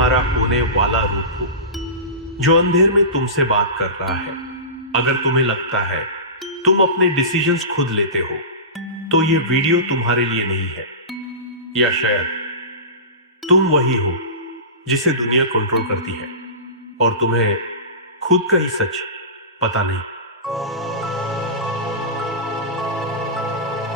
तुम्हारा होने वाला रूप हो, जो अंधेर में तुमसे बात कर रहा है। अगर तुम्हें लगता है तुम अपने डिसीजंस खुद लेते हो, तो ये वीडियो तुम्हारे लिए नहीं है। या शायद तुम वही हो जिसे दुनिया कंट्रोल करती है और तुम्हें खुद का ही सच पता नहीं।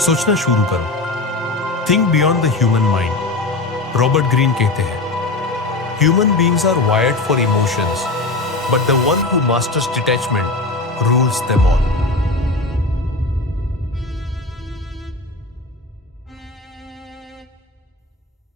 सोचना शुरू करो। Think beyond the human mind. Robert Greene कहते हैं, human beings are wired for emotions, but the one who masters detachment rules them all.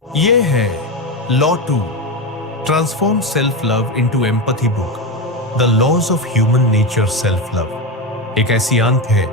ये है law 2, transform self love into empathy book, the laws of human nature self love. एक ऐसी आंख है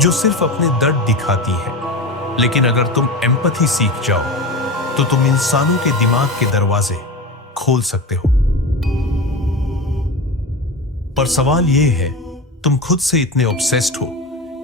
जो सिर्फ अपने दर्द दिखाती है, लेकिन अगर तुम एम्पैथी सीख जाओ तो तुम इंसानों के दिमाग के दरवाजे खोल सकते हो। पर सवाल यह है, तुम खुद से इतने ऑब्सेस्ड हो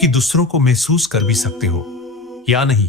कि दूसरों को महसूस कर भी सकते हो या नहीं?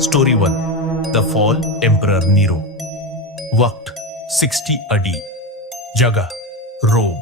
Story 1, the fall emperor Nero. वक्त 60 AD, जगह रोम।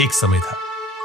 एक समय था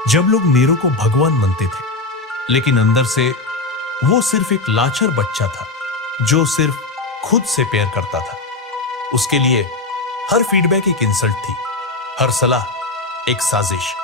जब लोग नीरो को भगवान मानते थे, लेकिन अंदर से वो सिर्फ एक लाचार बच्चा था जो सिर्फ खुद से प्यार करता था। उसके लिए हर फीडबैक एक इंसल्ट थी, हर सलाह एक साजिश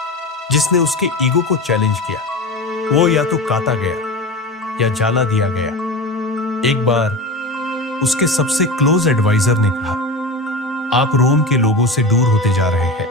जिसने उसके ईगो को चैलेंज किया। वो या तो काटा गया या जाला दिया गया। एक बार उसके सबसे क्लोज एडवाइजर ने कहा, आप रोम के लोगों से दूर होते जा रहे हैं।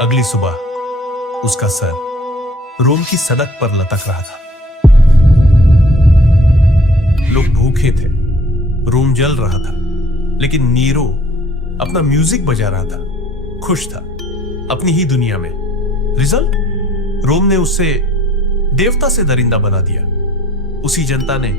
अगली सुबह उसका सर रोम की सड़क पर लटक रहा था। लोग भूखे थे, रोम जल रहा था, लेकिन नीरो अपना म्यूजिक बजा रहा था, खुश था अपनी ही दुनिया में। रिजल्ट, रोम ने उसे देवता से दरिंदा बना दिया। उसी जनता ने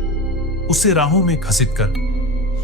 उसे राहों में घसीट कर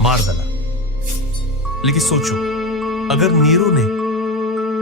मार डाला। लेकिन सोचो, अगर नीरो ने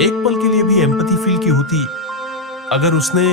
एक पल के लिए भी एम्पैथी फील की होती, अगर उसने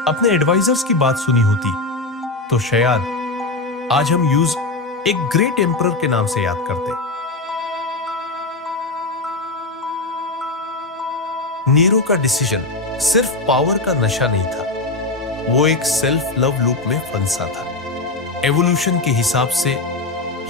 अपने एडवाइजर्स की बात सुनी होती, तो शायद आज हम यूज एक ग्रेट एम्परर के नाम से याद करते। नीरो का डिसीजन सिर्फ पावर का नशा नहीं था, वो एक सेल्फ लव लूप में फंसा था। एवोल्यूशन के हिसाब से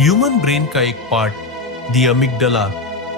ह्यूमन ब्रेन का एक पार्ट, द अमिगडाला,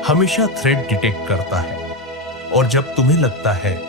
हमेशा थ्रेट डिटेक्ट करता है। और जब तुम्हें लगता है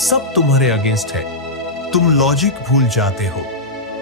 सब तुम्हारे अगेंस्ट है, तुम लॉजिक भूल जाते हो,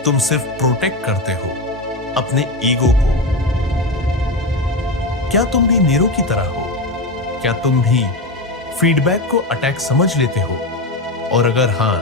तुम सिर्फ प्रोटेक्ट करते हो अपने ईगो को। क्या तुम भी नीरो की तरह हो? क्या तुम भी फीडबैक को अटैक समझ लेते हो? और अगर हां,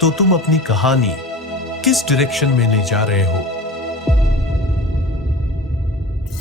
तो तुम अपनी कहानी किस डायरेक्शन में ले जा रहे हो?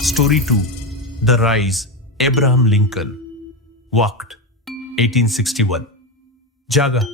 Story 2, the rise Abraham Lincoln. वक्त 1861, जगह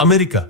अमेरिका।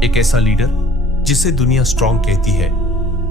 एक ऐसा लीडर जिसे दुनिया स्ट्रांग कहती है,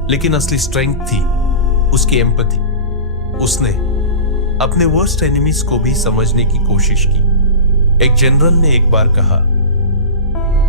लेकिन असली स्ट्रेंथ थी उसकी एम्पैथी। उसने अपने वर्स्ट एनिमीज को भी समझने की कोशिश की। एक जनरल ने एक बार कहा,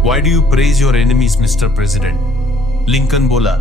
why do you praise your enemies mister president? Lincoln बोला,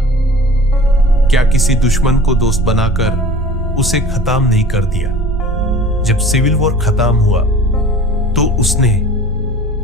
क्या किसी दुश्मन को दोस्त बनाकर उसे खत्म नहीं कर दिया? जब सिविल वॉर खत्म हुआ तो उसने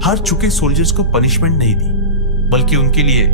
हार चुके सोल्जर्स को पनिशमेंट नहीं दी, बल्कि उनके लिए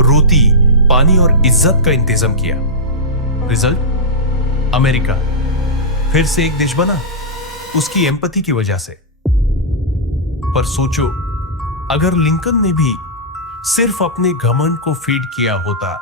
रोटी, पानी और इज्जत का इंतजाम किया। रिजल्ट, अमेरिका फिर से एक देश बना उसकी एम्पैथी की वजह से। पर सोचो, अगर लिंकन ने भी सिर्फ अपने घमंड को फीड किया होता,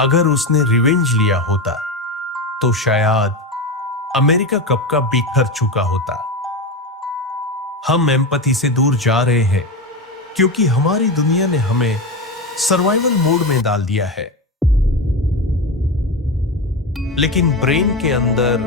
अगर उसने रिवेंज लिया होता, तो शायद अमेरिका कब का बिखर चुका होता। हम एम्पैथी से दूर जा रहे हैं क्योंकि हमारी दुनिया ने हमें सर्वाइवल मोड में डाल दिया है। लेकिन ब्रेन के अंदर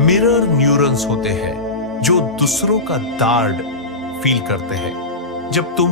मिरर न्यूरॉन्स होते हैं जो दूसरों का दर्द फील करते हैं। जब तुम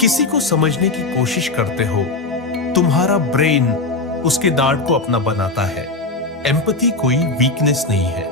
किसी को समझने की कोशिश करते हो, तुम्हारा ब्रेन उसके दर्द को अपना बनाता है। एम्पैथी कोई वीकनेस नहीं है,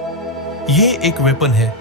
ये एक वेपन है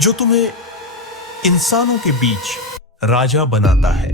जो तुम्हें इंसानों के बीच राजा बनाता है।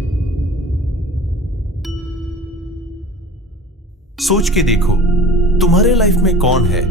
सोच के देखो, तुम्हारे लाइफ में कौन है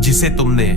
जिसे तुमने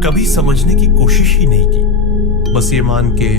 कभी समझने की कोशिश ही नहीं की, बस ये मान के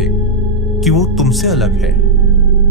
कि वो तुमसे अलग है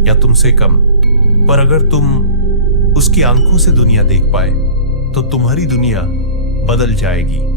या तुमसे कम। पर अगर तुम उसकी आंखों से दुनिया देख पाए तो तुम्हारी दुनिया बदल जाएगी।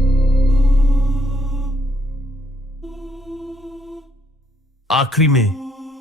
आखिरी में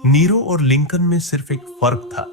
नीरो और लिंकन में सिर्फ एक फर्क था,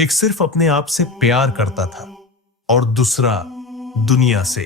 एक सिर्फ अपने आप से प्यार करता था और दूसरा दुनिया से।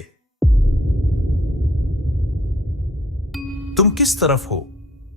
तुम किस तरफ हो,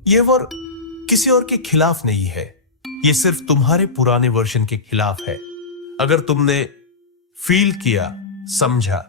ये वर्ड किसी और के खिलाफ नहीं है, ये सिर्फ तुम्हारे पुराने वर्जन के खिलाफ है। अगर तुमने फील किया, समझा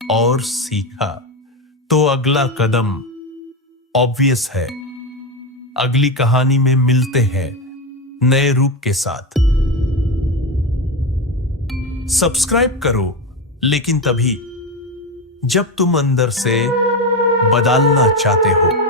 और सीखा तो अगला कदम ऑब्वियस है। अगली कहानी में मिलते हैं नए रूप के साथ। सब्सक्राइब करो, लेकिन तभी जब तुम अंदर से बदलना चाहते हो।